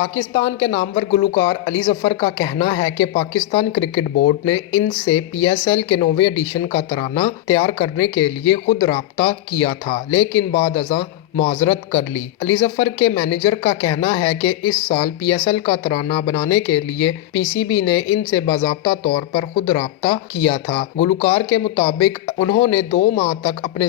पाकिस्तान के नामवर गुलकार अली ज़फ़र का कहना है कि पाकिस्तान क्रिकेट बोर्ड ने इनसे पीएसएल के 9वें एडिशन का तराना तैयार करने के लिए खुद राब्ता किया था, लेकिन बाद अज़ां माजरत कर ली। अली ज़फ़र के मैनेजर का कहना है कि इस साल पीएसएल का तराना बनाने के लिए पीसीबी ने इनसे बाज़ाब्ता तौर पर खुद राब्ता किया था। गुलकार के मुताबिक उन्होंने 2 माह तक अपने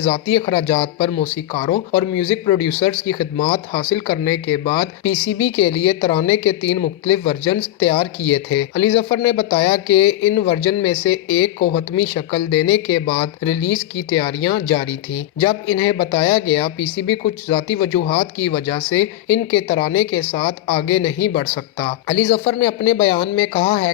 ज़ाती अखराजात पर मौसीकारों और म्यूजिक प्रोड्यूसर्स की खिदमात हासिल करने के बाद पीसीबी के लिए तराने के 3 मुख्तलिफ वर्जन तैयार किए थे। अली ज़फ़र ने बताया कि इन वर्जन में से एक को हतमी शक्ल देने के बाद रिलीज की तैयारियां जारी थीं। जब इन्हें बताया गया पीसीबी कुछ ज़ाती वजूहात की वजह से इनके तराने के साथ आगे नहीं बढ़ सकता। अली ज़फ़र ने अपने बयान में कहा है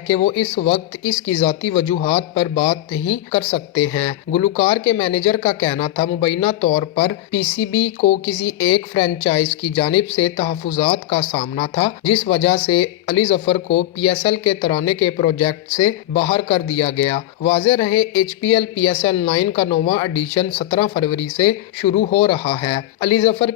कि वो इस वक्त इसकी ज़ाती वजूहात पर बात नहीं कर सकते हैं। गुलकार के मैनेजर का कहना था मुबैना तौर पर पीसीबी को किसी एक फ्रेंचाइज की जानिब से तहफ़्फ़ुज़ात का सामना था, जिस वजह से अली ज़फ़र को पीएसएल के तराने के प्रोजेक्ट से बाहर कर दिया गया। वाज़ेह रहे एचपीएल पीएसएल 9 का 9वां एडिशन 17 फरवरी से शुरू हो रहा है। अली ज़फ़र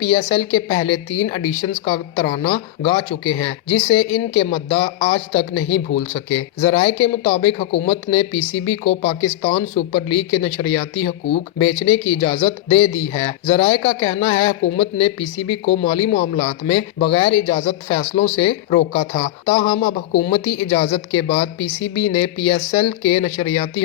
पीएसएल के पहले 3 एडिशंस का तराना गा चुके हैं, जिसे इनके मद्दा आज तक नहीं भूल सके। ज़राए के मुताबिक हुकूमत ने पीसीबी को पाकिस्तान सुपर लीग के नशरियाती हकूक बेचने की इजाज़त दे दी है। ज़राए का कहना है हुकूमत ने पीसीबी को माली मामलात में बगैर इजाज़त फैसलों से रोका था, ताहम अब हुकूमती इजाज़त के बाद पीसीबी ने पीएसएल के नशरियाती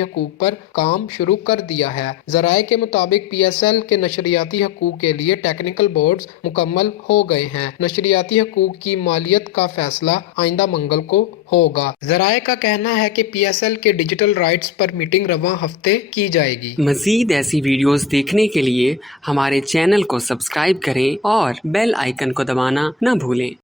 हकूक पर काम शुरू कर दिया है। ज़राए के मुताबिक पीएसएल के नशरियाती हकूक के लिए टेक्निकल बोर्ड्स मुकम्मल हो गए हैं। नशरियाती हकूक की मालियत का फैसला आइंदा मंगल को होगा। ज़राए का कहना है कि पीएसएल के डिजिटल राइट्स पर मीटिंग रवां हफ्ते की जाएगी। मज़ीद ऐसी वीडियोस देखने के लिए हमारे चैनल को सब्सक्राइब करें और बेल आइकन को दबाना न भूलें।